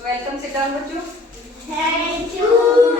Welcome से down बच्चों। Thank you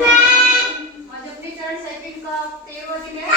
ma'am. आज अपने चरण सेकंड का 13वां दिन है।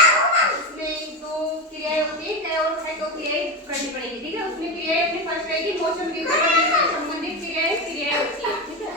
उसमें दो क्रियाएं होती है, क्या और है, दो क्रियाएं करनी पड़ेगी, ठीक है। उसमें क्रियाएं अपनी फर्स्ट रहेगी मौसम ऋतु से संबंधित क्रियाएं होती है, ठीक है।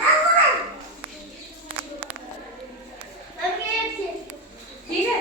ठीक है,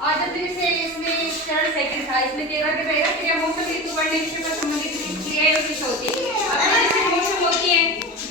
आज अपने से इसमें चरण सेकंड था, इसमें 13 के रहेगा क्रिया मौसम ऋतु बढ़ने विषय पर संबंधित क्रियाएं होती है। अब जैसे मौसम होती है,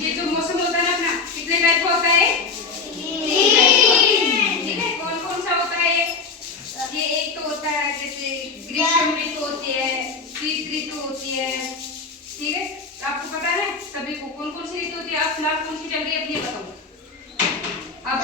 ये जो मौसम होता है ना अपना, कितने टाइप का होता है? ठीक है, कौन कौन सा होता है ये एक तो होता है जैसे ग्रीष्म ऋतु होती है, शीत ऋतु होती है, ठीक है। आपको पता है सभी को कौन कौन सी ऋतु होती है? आप फिलहाल कौन सी चल रही है अब ये बताओ। अब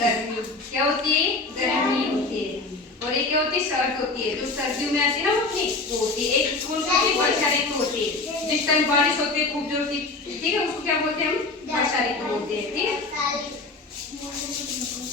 गर्मी क्या होती है? गर्मी होती है। और ये क्या होती है? सर्द होती है। जो सर्दियों में आती है ना वो होती है। एक कौन सी वर्षा ऋतु होती है, जिस टाइम बारिश होती है खूब जोर की, ठीक है, उसको क्या बोलते हैं? हम वर्षा ऋतु बोलते हैं, ठीक है।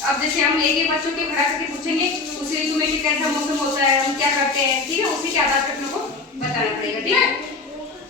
अब जैसे हम एक बच्चों के खड़ा करके पूछेंगे उस ऋतु में कि कैसा मौसम होता है, हम क्या करते हैं, ठीक है, उसी के आधार पर अपने को बताना पड़ेगा, ठीक है।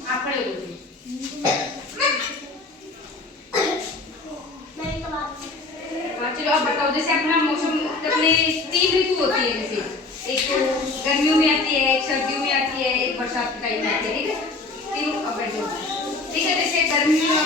आप खड़े हो जाइए। चलो अब बताओ, जैसे अपना मौसम अपने 3 ऋतु होती है, जैसे एक तो गर्मियों में आती है, एक सर्दियों में आती है, एक बरसात के टाइम में आती है, ठीक है। तीनों अब बैठो, ठीक है। जैसे गर्मियों में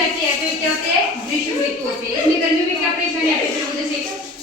आती है तो क्या होते हैं? ग्रीष्म ऋतु होती है। इसमें गर्मियों में क्या परेशानी आती है? जैसे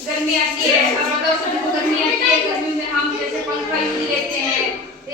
गर्मी आती है, अब बताओ सभी को गर्मी आती है, गर्मियों में हम जैसे पंखा यूज लेते हैं,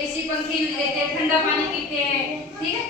एसी पंखे यूज लेते हैं, ठंडा पानी पीते हैं, ठीक है,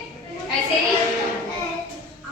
ऐसे ही,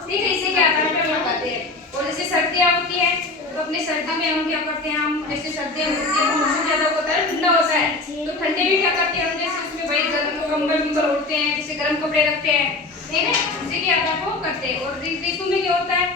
ठीक है। इसे क्या आधार पर लगाते हैं। और जैसे सर्दियाँ होती है तो अपने सर्दी में हम क्या करते हैं? हम जैसे सर्दियाँ होती है मौसम ज्यादा होता है, ठंडा होता है, तो ठंडे में क्या करते हैं हम? जैसे उसमें भाई गर्म कंबल ओढ़ते हैं, जैसे गर्म कपड़े रखते हैं, ठीक है, उसी के आधार पर करते हैं। और ऋतु में क्या होता है?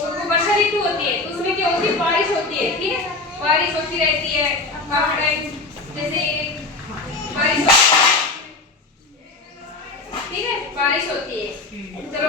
और वो वर्षा ऋतु होती है तो उसमें क्या होती है? बारिश होती है, ठीक है, बारिश होती रहती है, जैसे बारिश, ठीक है, बारिश होती है। चलो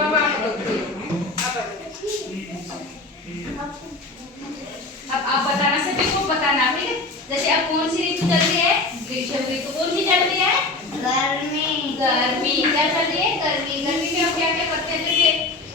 अब आप बताना, सभी को बताना, ठीक है। जैसे अब कौन सी ऋतु चल रही है? ग्रीष्म ऋतु। कौन सी चल रही है? गर्मी। गर्मी क्या चल रही है? गर्मी। गर्मी में हम क्या क्या करते हैं? जैसे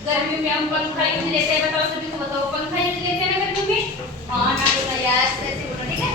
गर्मी में हम पंखा यूज लेते हैं, बताओ सभी को बताओ, पंखा यूज लेते हैं ना गर्मी में? हाँ ना, बोला यार, ऐसे बोलो, ठीक है।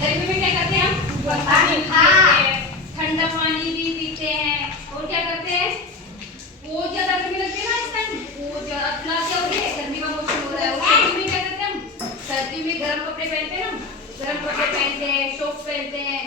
गर्मी में क्या करते हैं हम? पंखा यूज लेते हैं, ठंडा पानी भी पीते हैं, और क्या करते हैं? बहुत ज्यादा गर्मी लगती है ना इस टाइम, बहुत ज्यादा क्या हो रही है? गर्मी का मौसम हो रहा है। सर्दी में क्या करते हैं हम? सर्दी में गर्म कपड़े पहनते हैं ना, गर्म कपड़े पहनते हैं, शॉक्स पहनते हैं,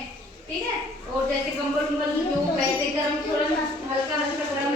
ठीक है। और जैसे कंबल जो पहनते हैं, गर्म थोड़ा हल्का हल्का गर्म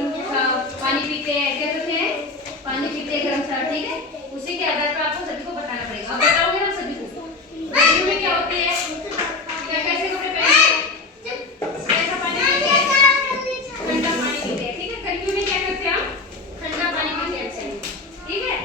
पानी पीते हैं, क्या करते हैं? पानी पीते हैं गर्म सा, ठीक है। उसी के आधार पर आपको सभी को बताना पड़ेगा। अब बताओगे ना सभी को गर्मी में क्या होती है, क्या कैसे कपड़े पहनते हैं, कैसा पानी पीते हैं? ठंडा पानी पीते हैं, ठीक है। गर्मियों में क्या करते हैं हम? ठंडा पानी पीते हैं, ठीक है,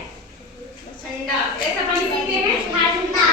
ठंडा। कैसा पानी पीते हैं? ठंडा।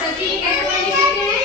सर्दी में कैसा पानी पीते हैं?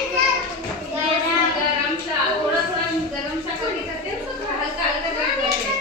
गरम सा, थोड़ा थोड़ा गरम सा करके करते हैं, उसको हल्का हल्का गर्म करते हैं,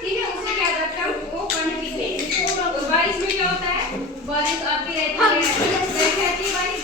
ठीक है। उसी के आधार पर हम वो पानी पीते हैं। और बारिश में क्या होता है? बारिश आती रहती है, कैसे आती है बारिश?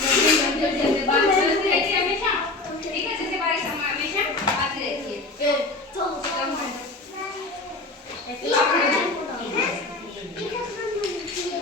जल्दी बारिश चलती रहती है हमेशा, ठीक है, जैसे बारिश हमेशा आती रहती है।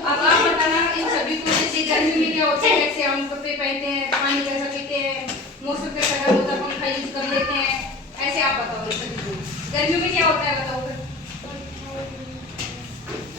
अब आप बताना इन सभी को, जैसे गर्मी में क्या होता है, कैसे हम कपड़े पहनते हैं, पानी कैसा पीते हैं, मौसम कैसा गर्म होता है, पंखा यूज कर लेते हैं, ऐसे आप बताओ इन सभी को। गर्मियों में क्या होता है बताओ फिर?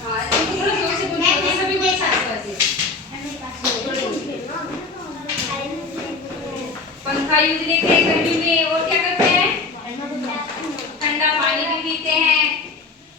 हाँ, थोड़ा जोर से बोलिए, सभी को एक साथ करते हैं। पंखा यूज लेते हैं गर्मी में, और क्या करते हैं? ठंडा पानी भी पीते हैं,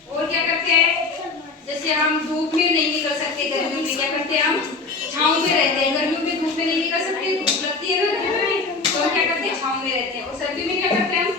और क्या करते हैं? जैसे हम धूप में नहीं निकल सकते गर्मी में, क्या करते हैं? हम छांव में रहते हैं। गर्मियों में धूप में नहीं निकल सकते, धूप लगती है ना गर्मी में, तो क्या करते हैं? छांव में रहते हैं। और सर्दी में क्या करते हैं? हम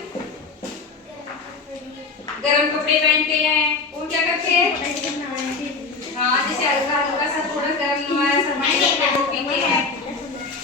गर्म कपड़े पहनते हैं, और क्या करते हैं? हाँ, जैसे हल्का हल्का सा थोड़ा गर्म नवाया सा पानी पीते हैं,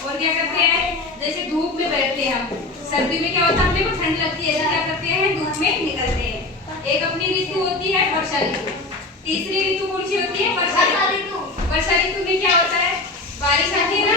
और क्या करते हैं? जैसे धूप में बैठते हैं हम। सर्दी में क्या होता है? अपने को ठंड लगती है, तो क्या करते हैं? धूप में निकलते हैं। एक अपनी ऋतु होती है वर्षा ऋतु। तीसरी ऋतु कौन सी होती है? वर्षा ऋतु। वर्षा ऋतु में क्या होता है? बारिश आती है ना,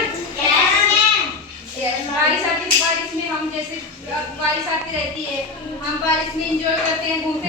बारिश आती है, बारिश में हम जैसे बारिश आती रहती है, हम बारिश में एंजॉय करते हैं, घूमते